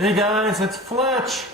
Hey guys, it's Fletch.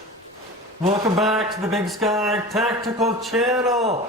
Welcome back to the Big Sky Tactical Channel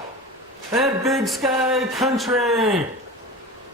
and Big Sky Country.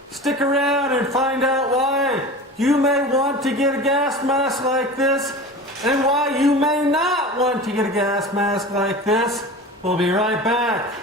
Stick around and find out why you may want to get a gas mask like this and why you may not want to get a gas mask like this. We'll be right back.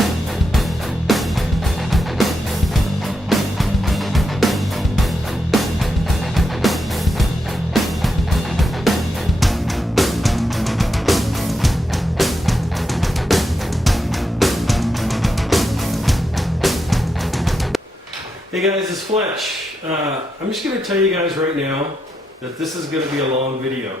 Hey guys, it's Fletch. I'm just going to tell you guys right now that this is going to be a long video.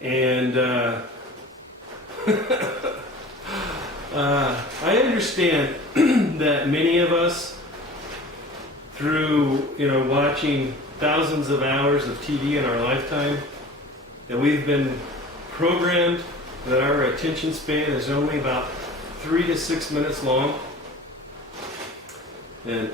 And I understand that many of us, through watching thousands of hours of TV in our lifetime, that we've been programmed that our attention span is only about 3 to 6 minutes long. And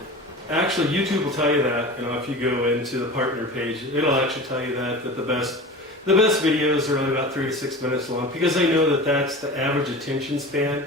actually, YouTube will tell you that. If you go into the partner page, it'll actually tell you that the best videos are only about 3 to 6 minutes long, because they know that that's the average attention span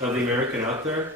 of the American out there.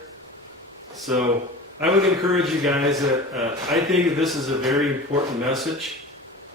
So I would encourage you guys that I think this is a very important message,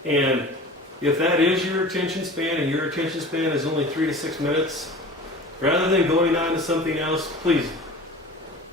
and if that is your attention span and your attention span is only 3 to 6 minutes, rather than going on to something else, please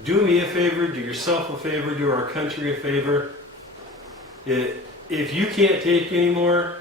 do me a favor, do yourself a favor, do our country a favor. If you can't take anymore,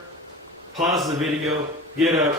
pause the video, get up,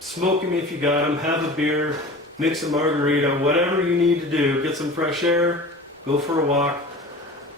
smoke them if you got them, have a beer, mix a margarita, whatever you need to do, get some fresh air, go for a walk,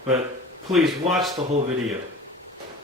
but please watch the whole video.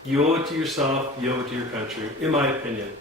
You owe it to yourself, you owe it to your country, in my opinion.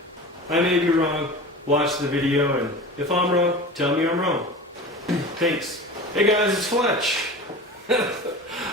I may be wrong, watch the video, and if I'm wrong, tell me I'm wrong. Thanks. Hey guys, it's Fletch.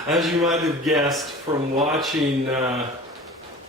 As you might have guessed from watching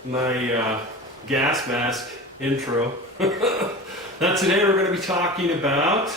my gas mask intro, that today we're going to be talking about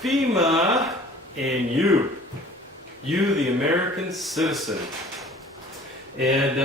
FEMA and you, the American citizen. And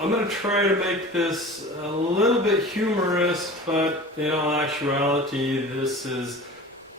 I'm going to try to make this a little bit humorous, but in all actuality, this is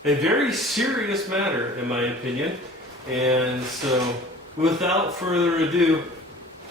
a very serious matter, in my opinion. And so, without further ado,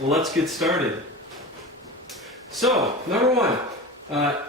let's get started. So, number one,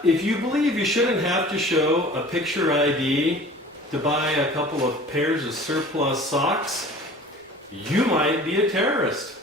if you believe you shouldn't have to show a picture ID to buy a couple of pairs of surplus socks, you might be a terrorist.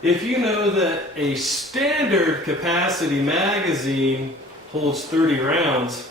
If you know that a standard capacity magazine holds 30 rounds,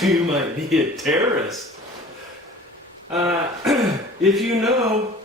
you might be a terrorist. If you know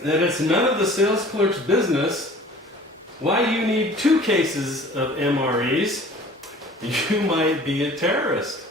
that it's none of the sales clerk's business why you need 2 cases of MREs, you might be a terrorist.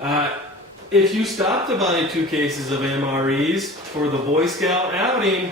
If you stop to buy 2 cases of MREs for the Boy Scout outing,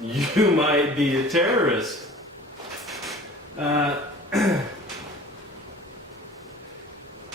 you might be a terrorist.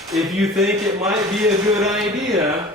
If you think it might be a good idea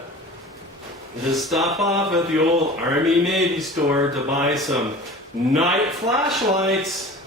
to stop off at the old Army-Navy store to buy some night flashlights,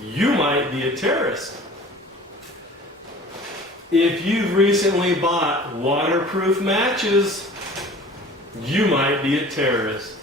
you might be a terrorist. If you've recently bought waterproof matches, you might be a terrorist.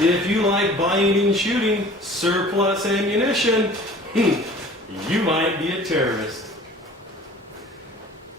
If you like buying and shooting surplus ammunition, you might be a terrorist.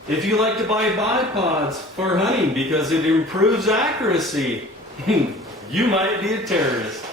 If you like to buy bipods for hunting because it improves accuracy, you might be a terrorist.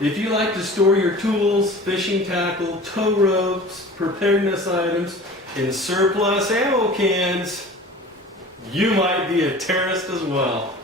If you like to store your tools, fishing tackle, tow ropes, preparedness items in surplus ammo cans, you might be a terrorist as well.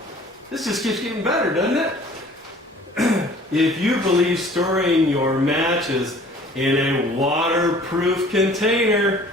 This just keeps getting better, doesn't it? If you believe storing your matches in a waterproof container,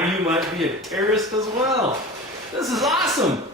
you might be a terrorist as well. This is awesome.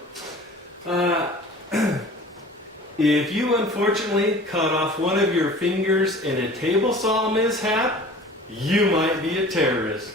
If you unfortunately cut off one of your fingers in a table saw mishap, you might be a terrorist.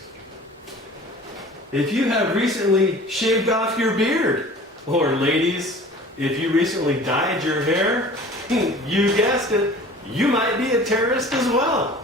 If you have recently shaved off your beard, or ladies, if you recently dyed your hair, you guessed it, you might be a terrorist as well.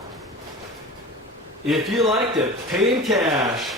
If you like to pay in cash,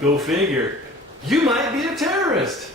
go figure, you might be a terrorist.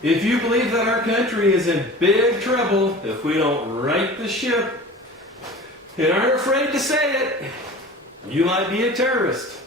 If you believe that our country is in big trouble if we don't right the ship and aren't afraid to say it, you might be a terrorist.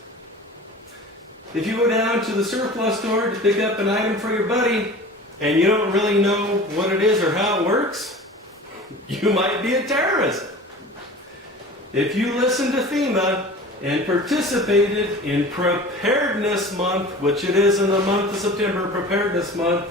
If you go down to the surplus store to pick up an item for your buddy and you don't really know what it is or how it works, you might be a terrorist. If you listen to FEMA and participated in Preparedness Month, which it is in the month of September, Preparedness Month,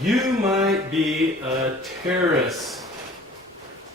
you might be a terrorist.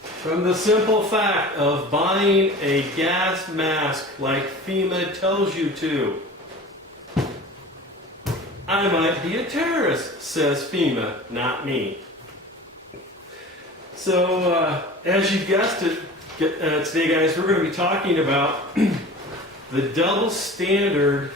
From the simple fact of buying a gas mask like FEMA tells you to. I might be a terrorist, says FEMA, not me. So, as you guessed it, today guys, we're going to be talking about the double standard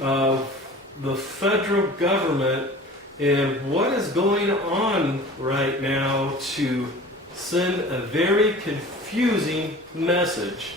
of the federal government and what is going on right now to send a very confusing message.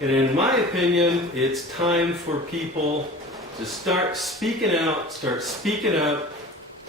And in my opinion, it's time for people to start speaking out, start speaking up,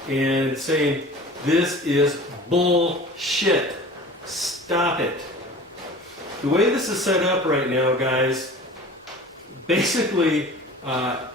and saying, this is bullshit. Stop it. The way this is set up right now, guys, basically,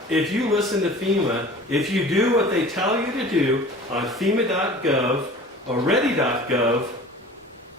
if you listen to FEMA, if you do what they tell you to do on FEMA.gov or ready.gov,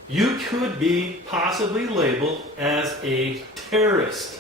you could be possibly labeled as a terrorist.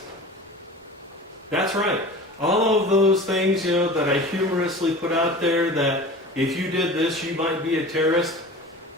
That's right. All of those things, that I humorously put out there, that if you did this, you might be a terrorist.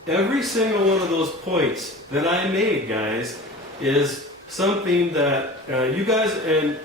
Every single one of those points that I made, guys, is something that you guys, and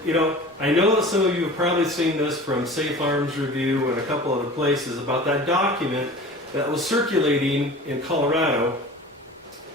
I know that some of you have probably seen this from Safe Arms Review and a couple other places about that document that was circulating in Colorado,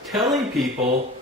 telling people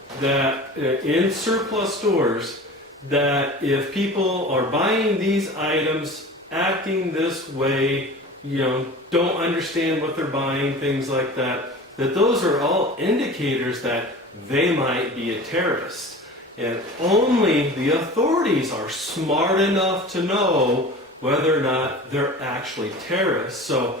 that in surplus stores that if people are buying these items, acting this way, don't understand what they're buying, things like that, that those are all indicators that they might be a terrorist. And only the authorities are smart enough to know whether or not they're actually terrorists. So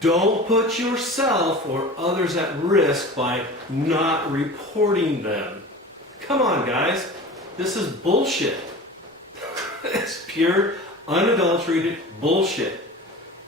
don't put yourself or others at risk by not reporting them. Come on, guys. This is bullshit. It's pure, unadulterated bullshit.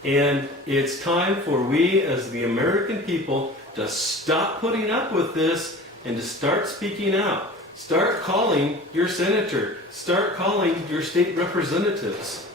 And it's time for we as the American people to stop putting up with this and to start speaking out. Start calling your senator. Start calling your state representatives.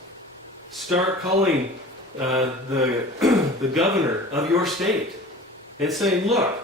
Start calling the governor of your state and saying, look,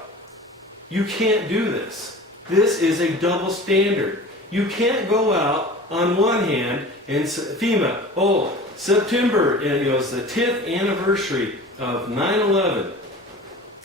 you can't do this. This is a double standard. You can't go out on one hand and FEMA, September, it's the 10th anniversary of 9/11,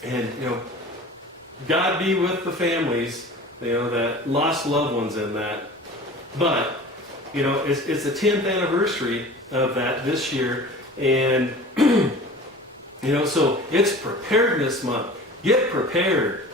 and God be with the families, that lost loved ones in that. But it's the 10th anniversary of that this year, and so it's Preparedness Month. Get prepared.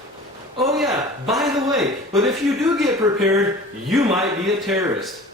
Oh yeah, by the way, but if you do get prepared, you might be a terrorist.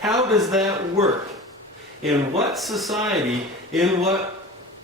How does that work? In what society, in what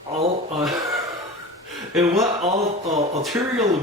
ulterior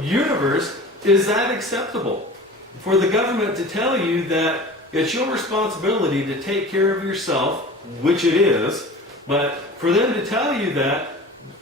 universe is that acceptable? For the government to tell you that it's your responsibility to take care of yourself, which it is, but for them to tell you that,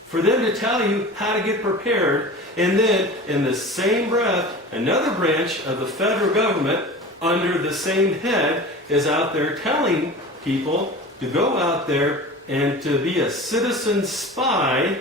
for them to tell you how to get prepared, and then in the same breath, another branch of the federal government under the same head is out there telling people to go out there and to be a citizen spy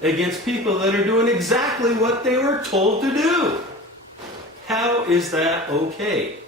against people that are doing exactly what they were told to do. How is that okay?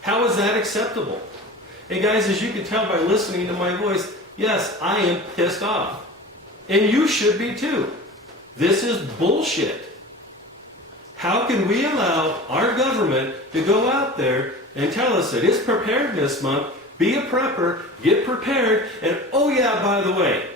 How is that acceptable? And guys, as you can tell by listening to my voice, yes, I am pissed off. And you should be too. This is bullshit. How can we allow our government to go out there and tell us that it's preparedness month, be a prepper, get prepared, and oh yeah, by the way,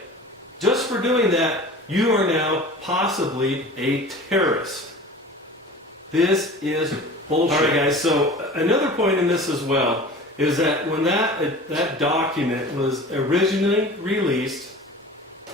just for doing that, you are now possibly a terrorist. This is bullshit. All right, guys, so another point in this as well is that when that document was originally released,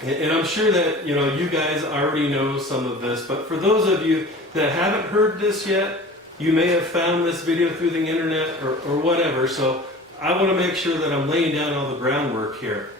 and I'm sure that you guys already know some of this, but for those of you that haven't heard this yet, you may have found this video through the internet or whatever, so I want to make sure that I'm laying down all the groundwork here.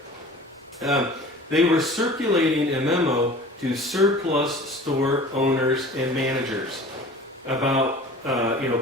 They were circulating a memo to surplus store owners and managers about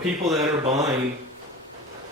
people that are buying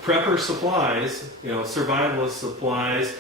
prepper supplies, survivalist supplies,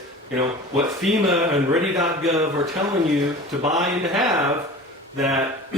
what FEMA and Ready.gov are telling you to buy and to have, that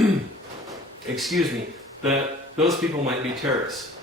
that those people might be terrorists.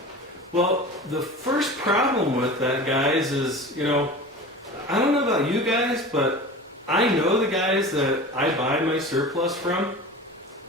Well, the first problem with that, guys, is, I don't know about you guys, but I know the guys that I buy my surplus from,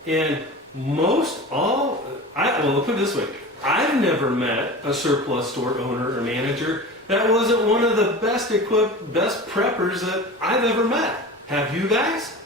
and I'll put it this way, I've never met a surplus store owner or manager that wasn't one of the best equipped, best preppers that I've ever met. Have you guys?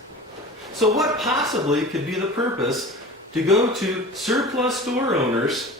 So what possibly could be the purpose to go to surplus store owners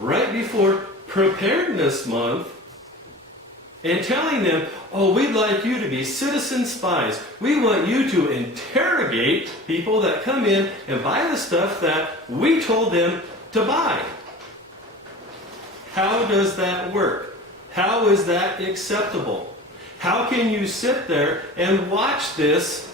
right before Preparedness Month and telling them, oh, we'd like you to be citizen spies. We want you to interrogate people that come in and buy the stuff that we told them to buy. How does that work? How is that acceptable? How can you sit there and watch this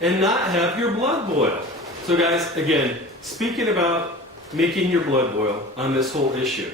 and not have your blood boil? So guys, again, speaking about making your blood boil on this whole issue,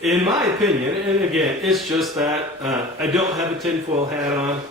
in my opinion, and again, it's just that I don't have a tinfoil hat on.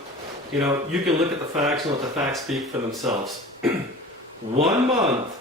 You can look at the facts and let the facts speak for themselves. 1 month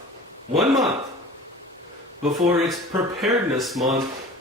before it's Preparedness Month,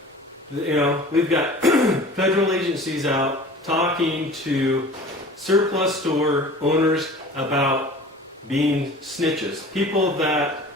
we've got federal agencies out talking to surplus store owners about being snitches. People that,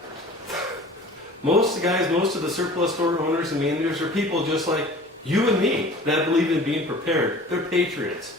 most of the surplus store owners and managers are people just like you and me that believe in being prepared. They're patriots.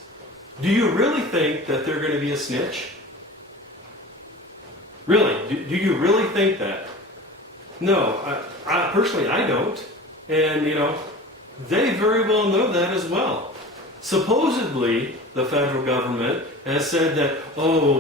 Do you really think that they're going to be a snitch? Really? Do you really think that? No, I personally, I don't. And, they very well know that as well. Supposedly, the federal government has said that,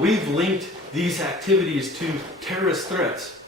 we've linked these activities to terrorist threats.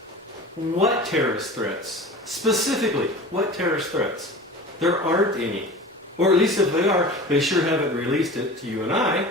What terrorist threats? Specifically, what terrorist threats? There aren't any. Or at least if they are, they sure haven't released it to you and I.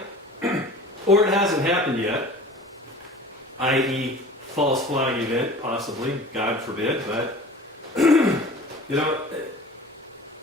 Or it hasn't happened yet. I.e., false flag event, possibly, God forbid, but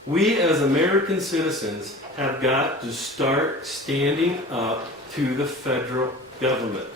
we as American citizens have got to start standing up to the federal government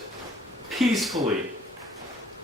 peacefully.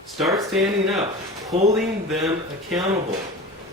Start standing up, holding them accountable,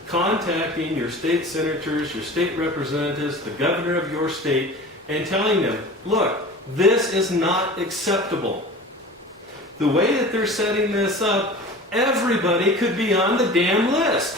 contacting your state senators, your state representatives, the governor of your state, and telling them, look, this is not acceptable. The way that they're setting this up, everybody could be on the damn list.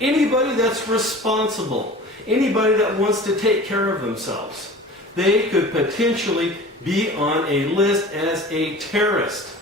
Anybody that's responsible, anybody that wants to take care of themselves, they could potentially be on a list as a terrorist.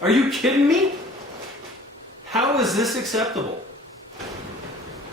Are you kidding me? How is this acceptable?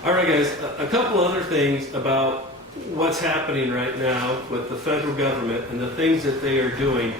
All right, guys, a couple other things about what's happening right now with the federal government and the things that they are doing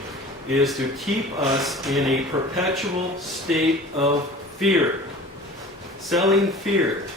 is to keep us in a perpetual state of fear. Selling fear.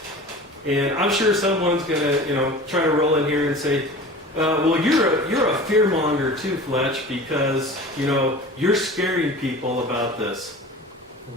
And I'm sure someone's going to, try to roll in here and say, well, you're a fearmonger too, Fletch, because, you're scaring people about this.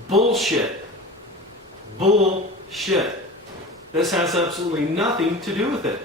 Bullshit. Bullshit. This has absolutely nothing to do with it.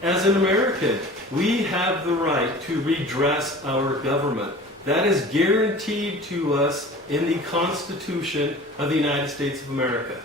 As an American, we have the right to redress our government. That is guaranteed to us in the Constitution of the United States of America.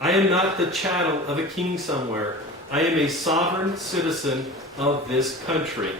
I am not the chattel of a king somewhere. I am a sovereign citizen of this country.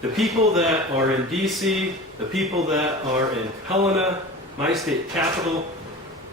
The people that are in D.C., the people that are in Helena, my state capital,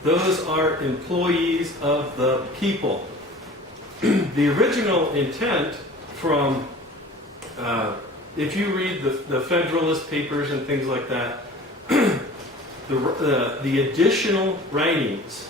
those are employees of the people. The original intent from, if you read the Federalist Papers and things like that, the additional writings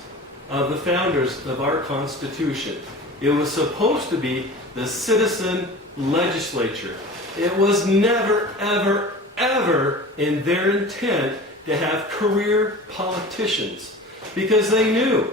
of the founders of our Constitution, it was supposed to be the citizen legislature. It was never, ever, ever in their intent to have career politicians, because they knew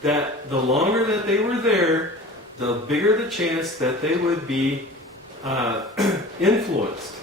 that the longer that they were there, the bigger the chance that they would be influenced.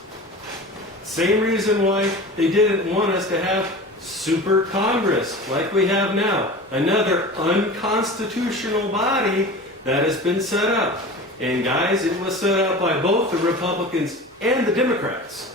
Same reason why they didn't want us to have super Congress like we have now. Another unconstitutional body that has been set up. And guys, it was set up by both the Republicans and the Democrats.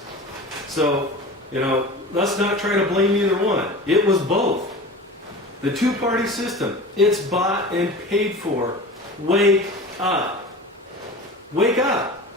So, let's not try to blame either one. It was both. The two-party system, it's bought and paid for. Wake up. Wake up.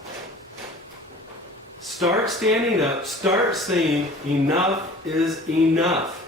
Start standing up. Start saying enough is enough.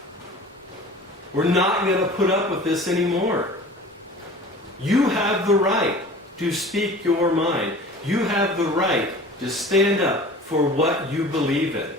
We're not going to put up with this anymore. You have the right to speak your mind. You have the right to stand up for what you believe in.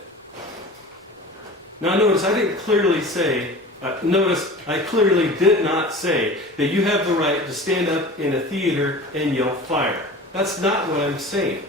Now notice, I didn't clearly say, I clearly did not say that you have the right to stand up in a theater and yell fire. That's not what I'm saying.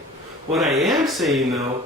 What I am saying, though,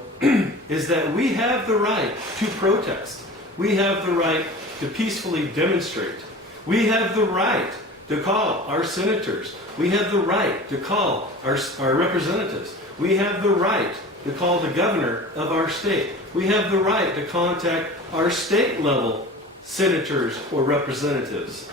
is that we have the right to protest. We have the right to peacefully demonstrate. We have the right to call our senators. We have the right to call our representatives. We have the right to call the governor of our state. We have the right to contact our state level senators or representatives.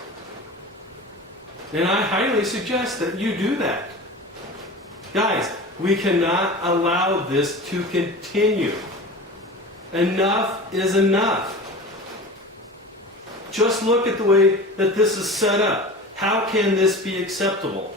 And I highly suggest that you do that. Guys, we cannot allow this to continue. Enough is enough. Just look at the way that this is set up. How can this be acceptable?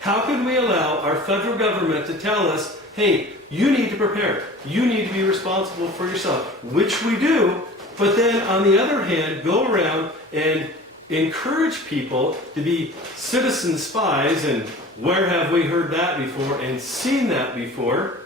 How can we allow our federal government to tell us, hey, you need to prepare. You need to be responsible for yourself, which we do, but then on the other hand, go around and encourage people to be citizen spies, and where have we heard that before and seen that before?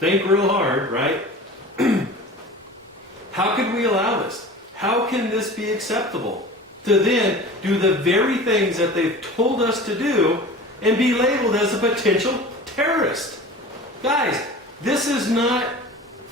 Think real hard, right? How can we allow this? How can this be acceptable? To then do the very things that they've told us to do and be labeled as a potential terrorist. Guys, this is not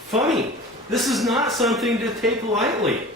funny. This is not something to take lightly.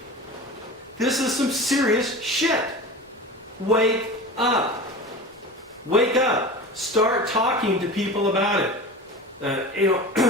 This is some serious shit. Wake up. Wake up. Start talking to people about it.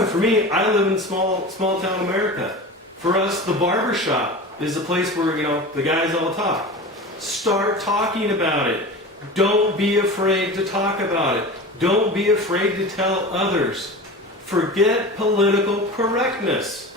For me, I live in small town America. For us, the barber shop is a place where, the guys all talk. Start talking about it. Don't be afraid to talk about it. Don't be afraid to tell others. Forget political correctness.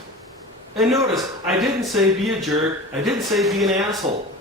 And notice, I didn't say be a jerk. I didn't say be an asshole.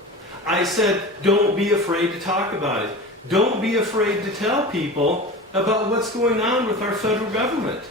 I said don't be afraid to talk about it. Don't be afraid to tell people about what's going on with our federal government.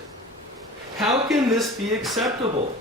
How can this be acceptable?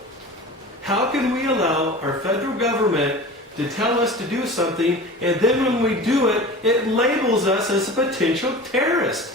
How can we allow our federal government to tell us to do something, and then when we do it, it labels us as a potential terrorist?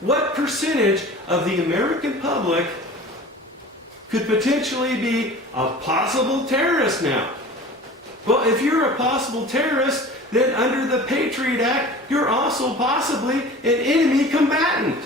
What percentage of the American public could potentially be a possible terrorist now? Well, if you're a possible terrorist, then under the Patriot Act, you're also possibly an enemy combatant.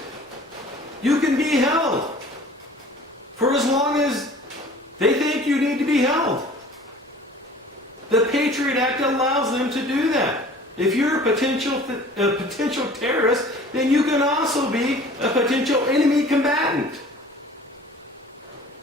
You can be held for as long as they think you need to be held. The Patriot Act allows them to do that. If you're a potential terrorist, then you can also be a potential enemy combatant.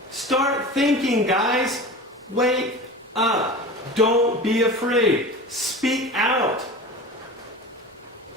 Start thinking, guys. Wake up. Don't be afraid. Speak out.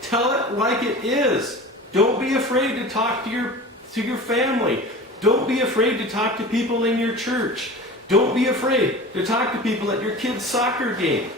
Tell it like it is. Don't be afraid to talk to your family. Don't be afraid to talk to people in your church. Don't be afraid to talk to people at your kid's soccer game.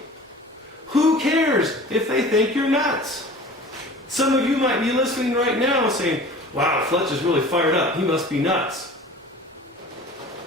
Who cares if they think you're nuts? Some of you might be listening right now saying, wow, Fletch is really fired up. He must be nuts.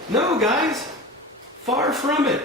No, guys. Far from it.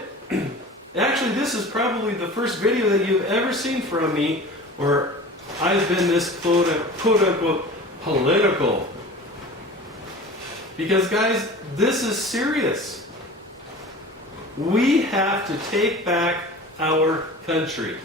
Actually, this is probably the first video that you've ever seen from me where I've been this quote-unquote political. Because, guys, this is serious. We have to take back our country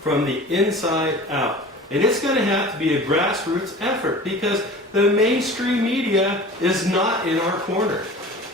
from the inside out. And it's going to have to be a grassroots effort because the mainstream media is not in our corner.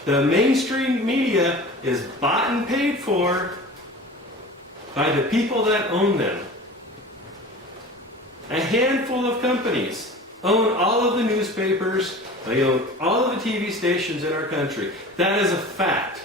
The mainstream media is bought and paid for by the people that own them. A handful of companies own all of the newspapers, they own all of the TV stations in our country. That is a fact.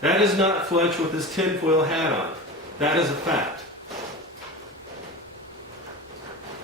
That is not Fletch with his tinfoil hat on. That is a fact.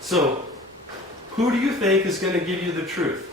So, who do you think is going to give you the truth?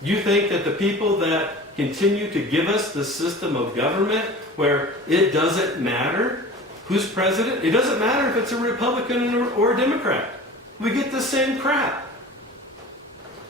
You think that the people that continue to give us the system of government where it doesn't matter who's president? It doesn't matter if it's a Republican or a Democrat. We get the same crap.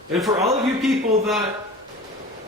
And for all of you people that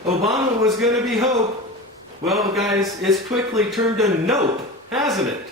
Obama was going to be hope, well, guys, it's quickly turned to nope, hasn't it?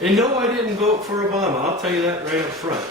And no, I didn't vote for Obama. I'll tell you that right up front.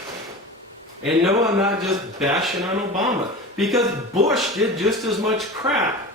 And no, I'm not just bashing on Obama. Because Bush did just as much crap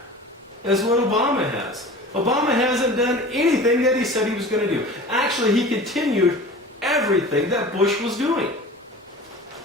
as what Obama has. Obama hasn't done anything that he said he was going to do. Actually, he continued everything that Bush was doing.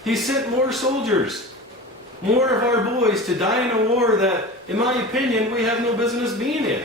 He sent more soldiers, more of our boys to die in a war that, in my opinion, we have no business being in.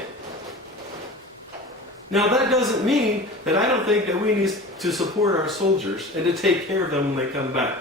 Now, that doesn't mean that I don't think that we need to support our soldiers and to take care of them when they come back.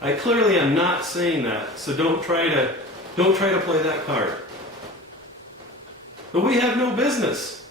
I clearly am not saying that, so don't try to play that card. But we have no business.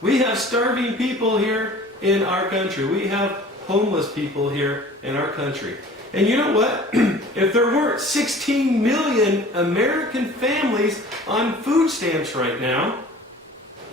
We have starving people here in our country. We have homeless people here in our country. And you know what? If there weren't 16 million American families on food stamps right now,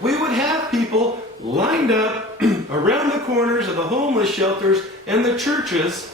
we would have people lined up around the corners of the homeless shelters and the churches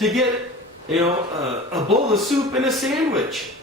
to get, a bowl of soup and a sandwich.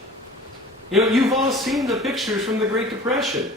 You've all seen the pictures from the Great Depression.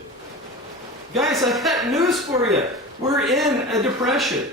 Guys, I got news for you. We're in a depression.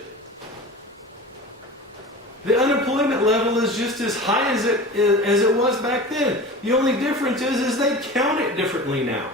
The unemployment level is just as high as it was back then. The only difference is they count it differently now.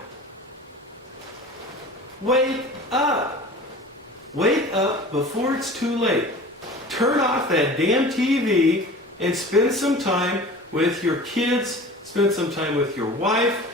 Wake up. Wake up before it's too late. Turn off that damn TV and spend some time with your kids, spend some time with your wife.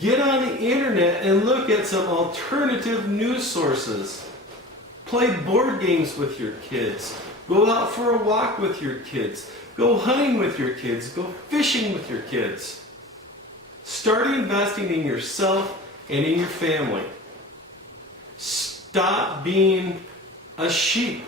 Get on the internet and look at some alternative news sources. Play board games with your kids. Go out for a walk with your kids. Go hunting with your kids. Go fishing with your kids. Start investing in yourself and in your family. Stop being a sheep.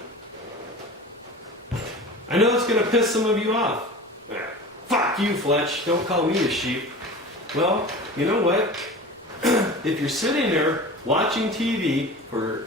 I know it's going to piss some of you off. Fuck you, Fletch. Don't call me a sheep. Well, you know what? If you're sitting there watching TV for,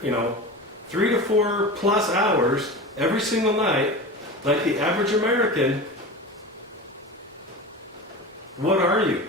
3 to 4 plus hours every single night, like the average American, what are you?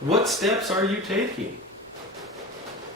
What steps are you taking?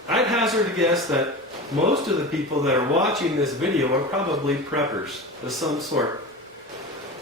I'd hazard a guess that most of the people that are watching this video are probably preppers of some sort.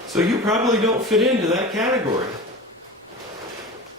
So you probably don't fit into that category.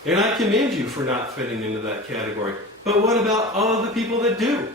And I commend you for not fitting into that category. But what about all of the people that do?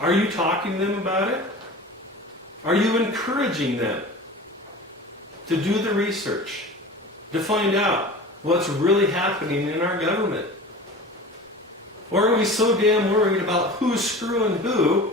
Are you talking to them about it? Are you encouraging them to do the research, to find out what's really happening in our government? Or are we so damn worried about who's screwing who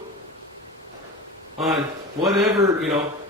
on whatever,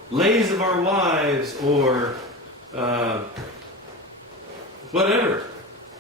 lays of our wives or whatever?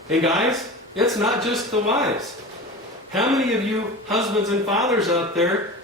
And guys, it's not just the wives. How many of you husbands and fathers out there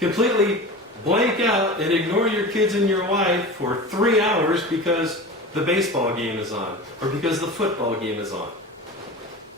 completely blank out and ignore your kids and your wife for 3 hours because the baseball game is on or because the football game is on,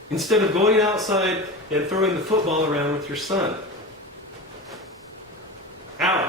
instead of going outside and throwing the football around with your son?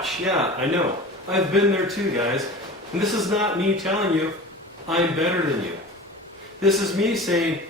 watch. Yeah, I know. I've been there too, guys. And this is not me telling you I'm better than you. This is me saying,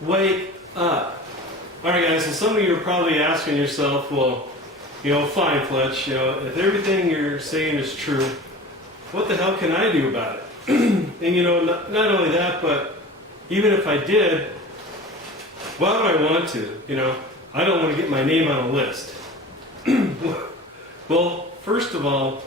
wake up. All right, guys, so some of you are probably asking yourself, well, fine, Fletch, if everything you're saying is true, what the hell can I do about it? And, not only that, but even if I did, why would I want to? I don't want to get my name on a list. Well, first of all,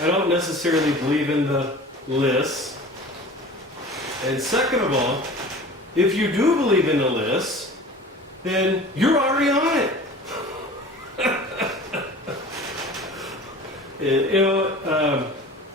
I don't necessarily believe in the lists. And second of all, if you do believe in the lists, then you're already on it.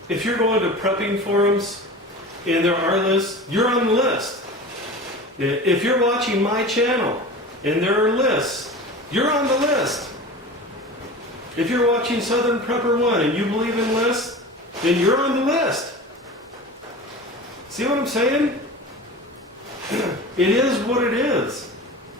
If you're going to prepping forums and there are lists, you're on the list. If you're watching my channel and there are lists, you're on the list. If you're watching Southern Prepper 1 and you believe in lists, then you're on the list. See what I'm saying? It is what it is.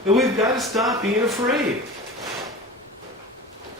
And we've got to stop being afraid.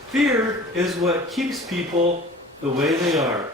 Fear is what keeps people the way they are.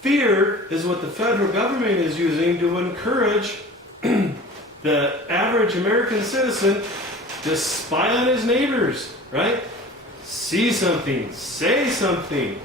Fear is what the federal government is using to encourage the average American citizen to spy on his neighbors, right? See something, say something.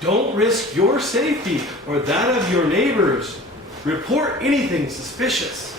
Don't risk your safety or that of your neighbors. Report anything suspicious.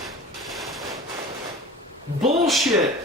Bullshit.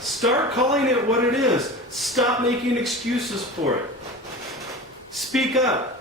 Start calling it what it is. Stop making excuses for it. Speak up.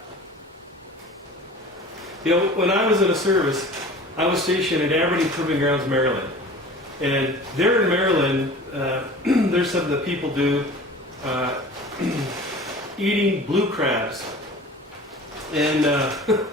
When I was in a service, I was stationed at Aberdeen Proving Grounds, Maryland. And there in Maryland, there's something that people do, eating blue crabs. And the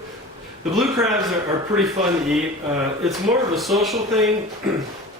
blue crabs are pretty fun to eat. It's more of a social thing.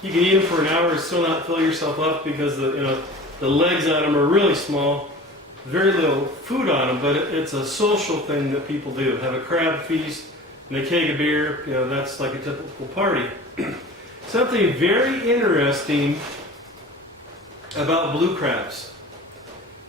You can eat them for an hour and still not fill yourself up because the legs on them are really small. Very little food on them, but it's a social thing that people do. Have a crab feast and a keg of beer. That's like a typical party. Something very interesting about blue crabs,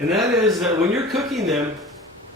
and that is that when you're cooking them,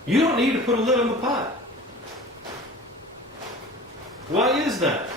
you don't need to put a lid on the pot. Why is that?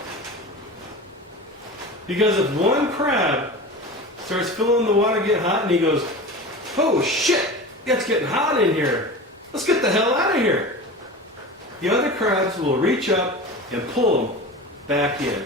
Because if one crab starts feeling the water get hot and he goes, oh shit, it's getting hot in here. Let's get the hell out of here. The other crabs will reach up and pull them back in.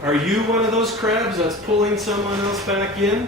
Are you one of those crabs that's pulling someone else back in?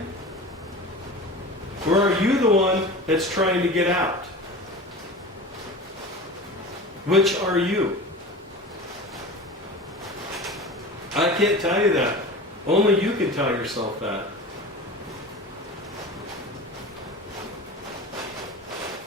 Or are you the one that's trying to get out? Which are you? I can't tell you that. Only you can tell yourself that.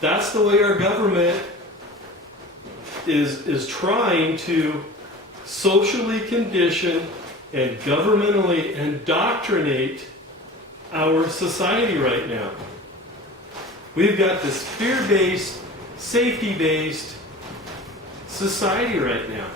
That's the way our government is trying to socially condition and governmentally indoctrinate our society right now. We've got this fear-based, safety-based society right now.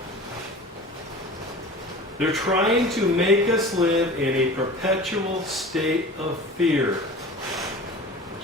They're trying to make us live in a perpetual state of fear.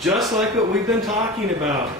Just like what we've been talking about,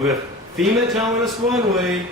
with FEMA telling us one way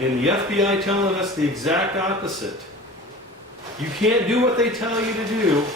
and the FBI telling us the exact opposite. You can't do what they tell you to do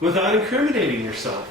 without incriminating yourself.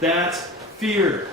That's fear.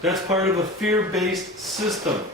That's part of a fear-based system.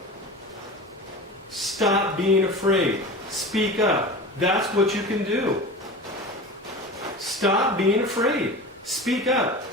Stop being afraid. Speak up. That's what you can do. Stop being afraid. Speak up.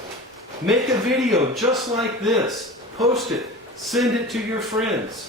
Make a video just like this. Post it. Send it to your friends.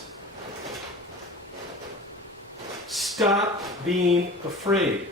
Stop being afraid.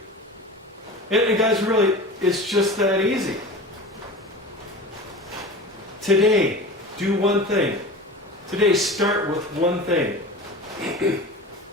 And guys, really, it's just that easy. Today, do one thing. Today, start with one thing.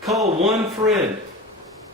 Call one friend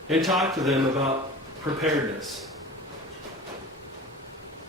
and talk to them about preparedness.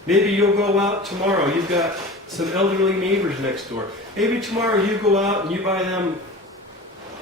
Maybe you'll go out tomorrow. You've got some elderly neighbors next door. Maybe tomorrow you go out and you buy them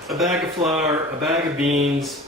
a bag of flour, a bag of beans,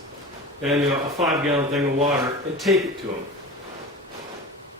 and a 5-gallon thing of water, and take it to them.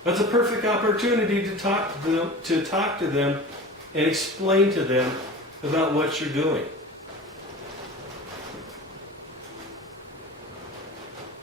That's a perfect opportunity to talk to them and explain to them about what you're doing.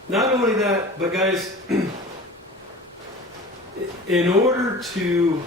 Not only that, but guys, in order to,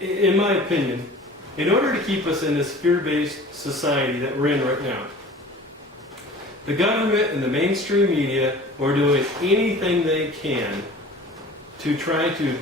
in my opinion, in order to keep us in this fear-based society that we're in right now, the government and the mainstream media are doing anything they can to try to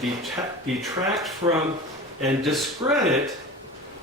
detract from and discredit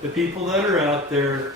the people that are out there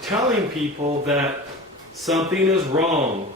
telling people that something is wrong.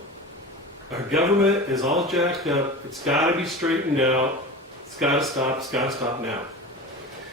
Our government is all jacked up. It's got to be straightened out. It's got to stop. It's got to stop now.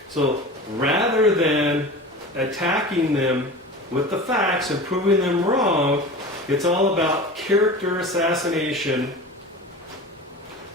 So rather than attacking them with the facts and proving them wrong, it's all about character assassination.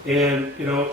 And, you know,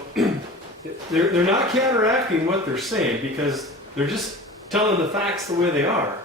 they're not counteracting what they're saying because they're just telling the facts the way they are.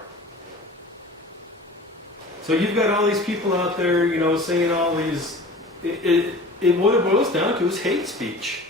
So you've got all these people out there, you know, saying all these, what it boils down to is hate speech.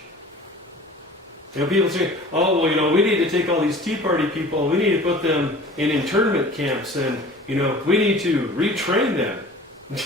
You know, people say, oh, well, you know, we need to take all these Tea Party people, we need to put them in internment camps, and, you know, we need to retrain them.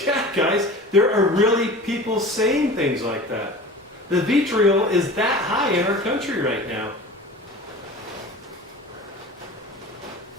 Yeah, guys, there are really people saying things like that. The vitriol is that high in our country right now.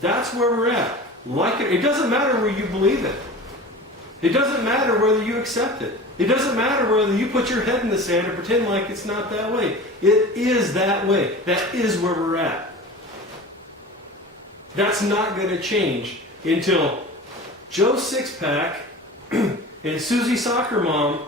That's where we're at. Like it doesn't matter where you believe it. It doesn't matter whether you accept it. It doesn't matter whether you put your head in the sand and pretend like it's not that way. It is that way. That is where we're at. That's not going to change until Joe Sixpack and Susie Soccer Mom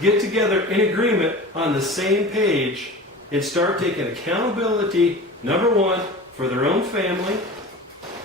get together in agreement on the same page and start taking accountability, number one, for their own family,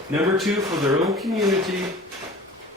number two, for their own community,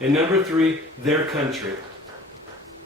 and number three, their country.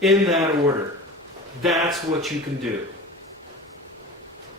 In that order. That's what you can do.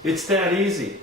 It's that easy.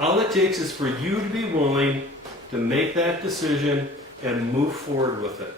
All it takes is for you to be willing to make that decision and move forward with it.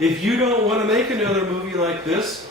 If you don't want to make another movie like this,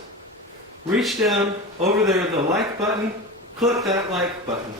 reach down over there, the like button, click that like button.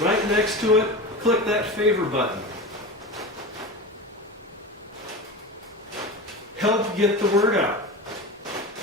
Right next to it, click that favor button. Help get the word out.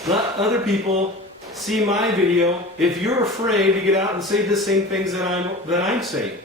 Let other people see my video if you're afraid to get out and say the same things that I'm saying.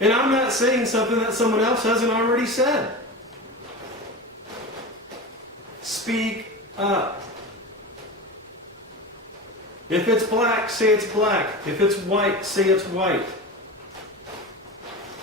And I'm not saying something that someone else hasn't already said. Speak up. If it's black, say it's black. If it's white, say it's white.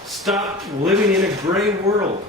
Stop living in a gray world.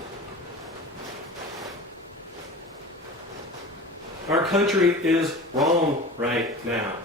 Our country is wrong right now.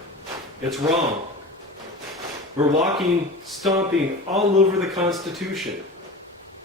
It's wrong. We're walking, stomping all over the Constitution.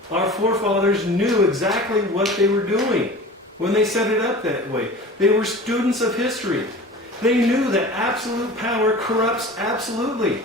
Our forefathers knew exactly what they were doing when they set it up that way. They were students of history. They knew that absolute power corrupts absolutely.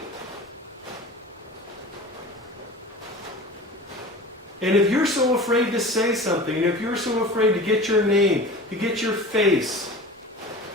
And if you're so afraid to say something, if you're so afraid to get your name, to get your face,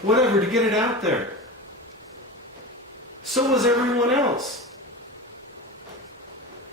whatever, to get it out there, so is everyone else.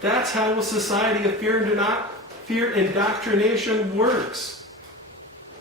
That's how a society of fear indoctrination works.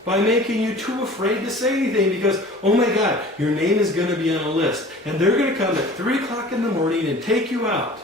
By making you too afraid to say anything because, oh my God, your name is going to be on a list. And they're going to come at 3 o'clock in the morning and take you out.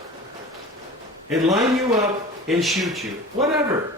And line you up and shoot you. Whatever.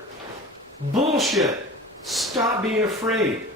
Bullshit. Stop being afraid.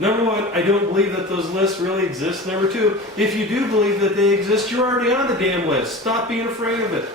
Number one, I don't believe that those lists really exist. Number two, if you do believe that they exist, you're already on the damn list. Stop being afraid of it.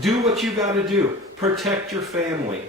Do what you got to do. Protect your family.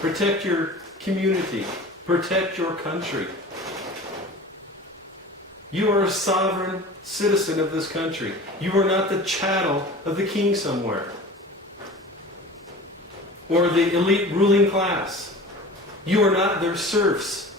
Protect your community. Protect your country. You are a sovereign citizen of this country. You are not the chattel of the king somewhere. Or the elite ruling class. You are not their serfs.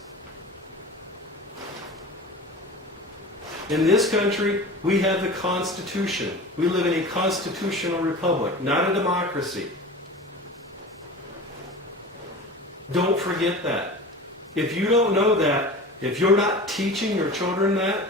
In this country, we have the Constitution. We live in a constitutional republic, not a democracy. Don't forget that. If you don't know that, if you're not teaching your children that,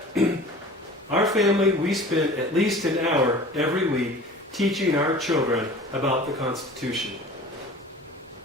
our family, we spend at least an hour every week teaching our children about the Constitution.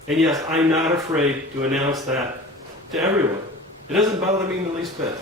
And yes, I'm not afraid to announce that to everyone. It doesn't bother me in the least bit.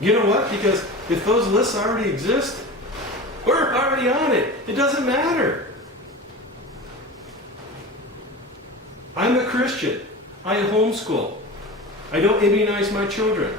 You know what? Because if those lists already exist, we're already on it. It doesn't matter. I'm a Christian. I homeschool. I don't immunize my children.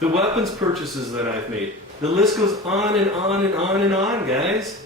The weapons purchases that I've made. The list goes on and on and on and on, guys.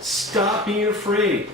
Stop being afraid.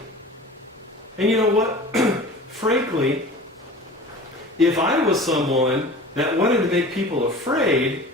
And you know what? Frankly, if I was someone that wanted to make people afraid,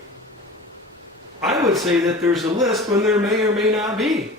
I would say that there's a list when there may or may not be.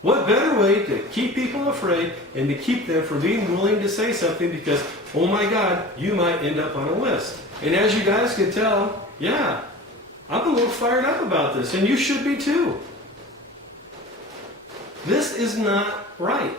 What better way to keep people afraid and to keep them from being willing to say something because, oh my God, you might end up on a list. And as you guys can tell, yeah, I'm a little fired up about this, and you should be too. This is not right.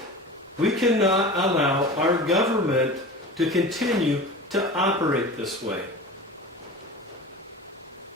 We cannot allow our government to continue to operate this way.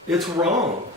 It's wrong.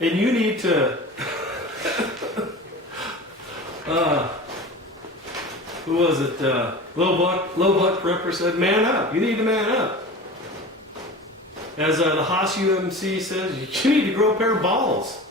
And you need to... who was it? Low Buck Prepper said, man up. You need to man up. As the Haas UMC says, you need to grow a pair of balls.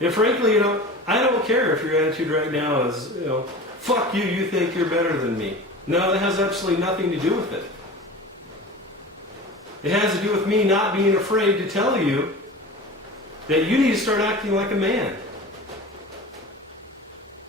And frankly, I don't care if your attitude right now is, fuck you, you think you're better than me. No, that has absolutely nothing to do with it. It has to do with me not being afraid to tell you that you need to start acting like a man.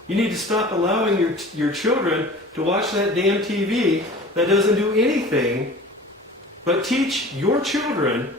You need to stop allowing your children to watch that damn TV that doesn't do anything but teach your children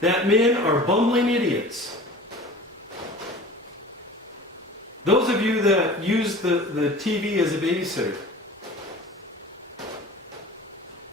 that men are bumbling idiots. Those of you that use the TV as a babysitter,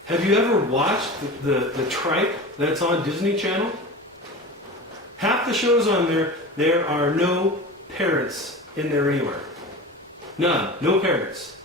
have you ever watched the tripe that's on Disney Channel? Half the shows on there are no parents in there anywhere. None. No parents.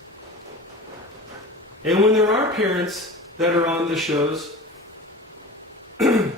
And when there are parents that are on the shows, my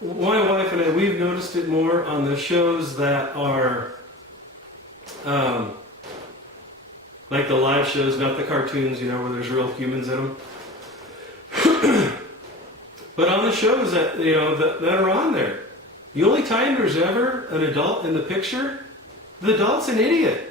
wife and I, we've noticed it more on the shows that are like the live shows, not the cartoons, where there's real humans in them. But on the shows that that are on there, the only time there's ever an adult in the picture, the adult's an idiot.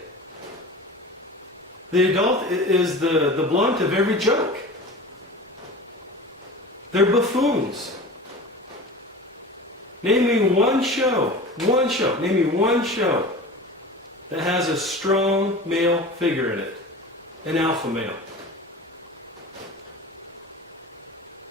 The adult is the blunt of every joke. They're buffoons. Name me one show, name me one show that has a strong male figure in it, an alpha male.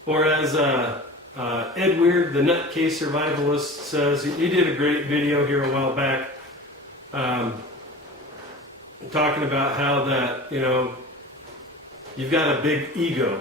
Or as Ed Weird, the nutcase survivalist, says, he did a great video here a while back talking about how that, you've got a big ego.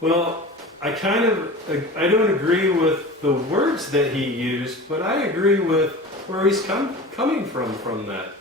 Well, I don't agree with the words that he used, but I agree with where he's coming from that.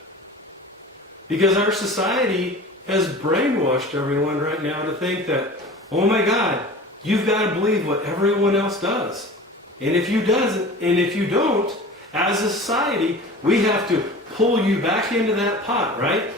Because our society has brainwashed everyone right now to think that, oh my God, you've got to believe what everyone else does. And if you don't, as a society, we have to pull you back into that pot, right?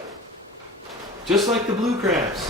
Just like the blue crabs.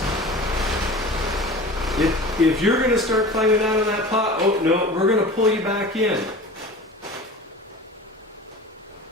If you're going to start climbing out of that pot, oh no, we're going to pull you back in.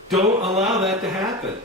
Don't allow that to happen.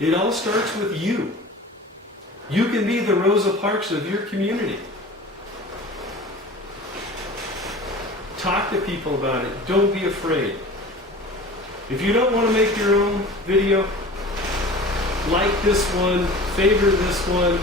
It all starts with you. You can be the Rosa Parks of your community. Talk to people about it. Don't be afraid. If you don't want to make your own video, like this one, favor this one,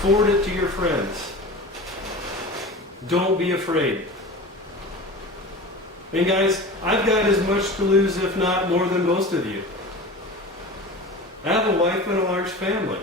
forward it to your friends. Don't be afraid. And guys, I've got as much to lose, if not more than most of you. I have a wife and a large family.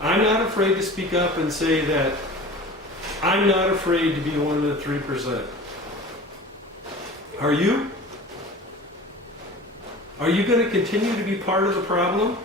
I'm not afraid to speak up and say that I'm not afraid to be one of the 3%. Are you? Are you going to continue to be part of the problem?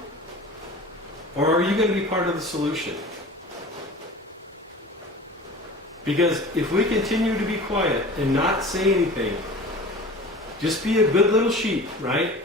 Or are you going to be part of the solution? Because if we continue to be quiet and not say anything, just be a good little sheep, right?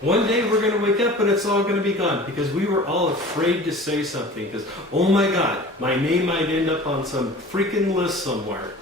One day we're going to wake up and it's all going to be gone because we were all afraid to say something because, oh my God, my name might end up on some freaking list somewhere.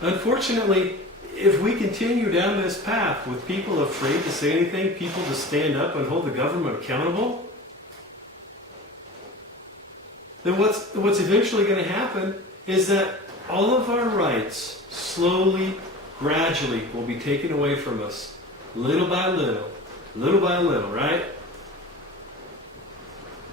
Unfortunately, if we continue down this path with people afraid to say anything, people to stand up and hold the government accountable, then what's eventually going to happen is that all of our rights slowly, gradually will be taken away from us, little by little, right?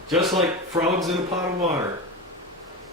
Just like frogs in a pot of water.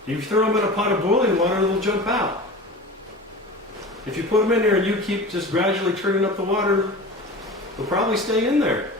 If you throw them in a pot of boiling water, they'll jump out. If you put them in there and you keep just gradually turning up the water, they'll probably stay in there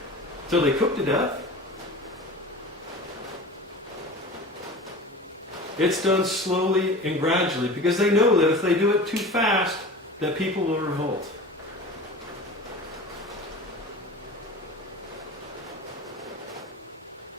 until they cook to death. It's done slowly and gradually because they know that if they do it too fast, that people will revolt.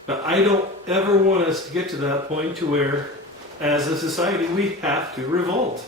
But I don't ever want us to get to that point to where, as a society, we have to revolt.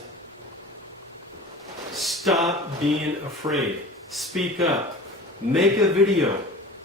Stop being afraid. Speak up. Make a video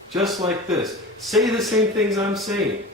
just like this. Say the same things I'm saying.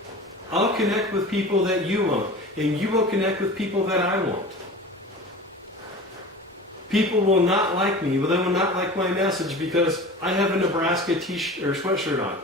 I'll connect with people that you want, and you will connect with people that I want. People will not like me, but they will not like my message because I have a Nebraska t-shirt or sweatshirt on.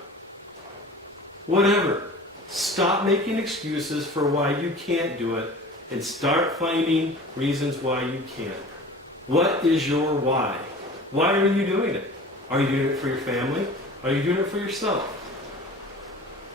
Whatever. Stop making excuses for why you can't do it and start finding reasons why you can't. What is your why? Why are you doing it? Are you doing it for your family? Are you doing it for yourself?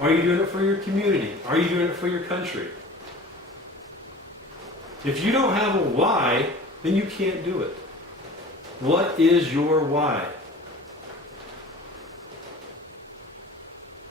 Are you doing it for your community? Are you doing it for your country? If you don't have a why, then you can't do it. What is your why?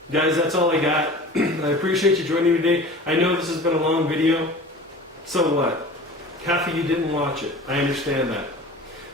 Guys, that's all I got. I appreciate you joining me today. I know this has been a long video. So what? Half of you didn't watch it. I understand that.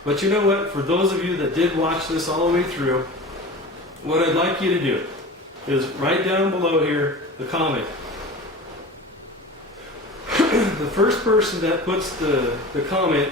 But you know what? For those of you that did watch this all the way through, what I'd like you to do is write down below here the comment. The first person that puts the comment,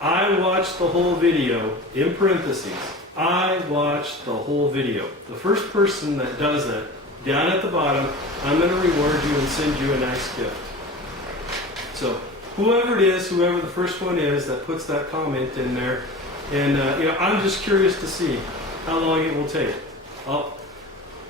I watched the whole video, in parentheses, I watched the whole video. The first person that does that, down at the bottom, I'm going to reward you and send you a nice gift. So whoever it is, whoever the first one is that puts that comment in there, and I'm just curious to see how long it will take.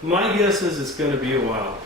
My guess is it's going to be a while,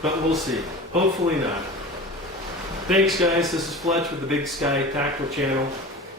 but we'll see. Hopefully not. Thanks, guys. This is Fletch with the Big Sky Tactical Channel,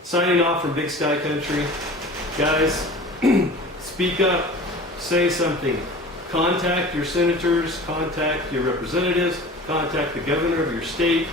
signing off from Big Sky Country. Guys, speak up, say something. Contact your senators, contact your representatives, contact the governor of your state.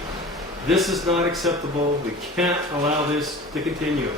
This is not acceptable. We can't allow this to continue.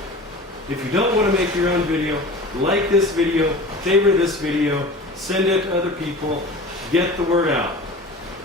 If you don't want to make your own video, like this video, favorite this video, send it to other people, get the word out.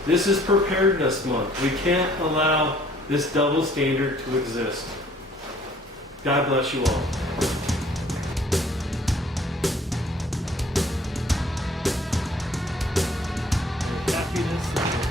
This is Preparedness Month. We can't allow this double standard to exist. God bless you all. Happiness.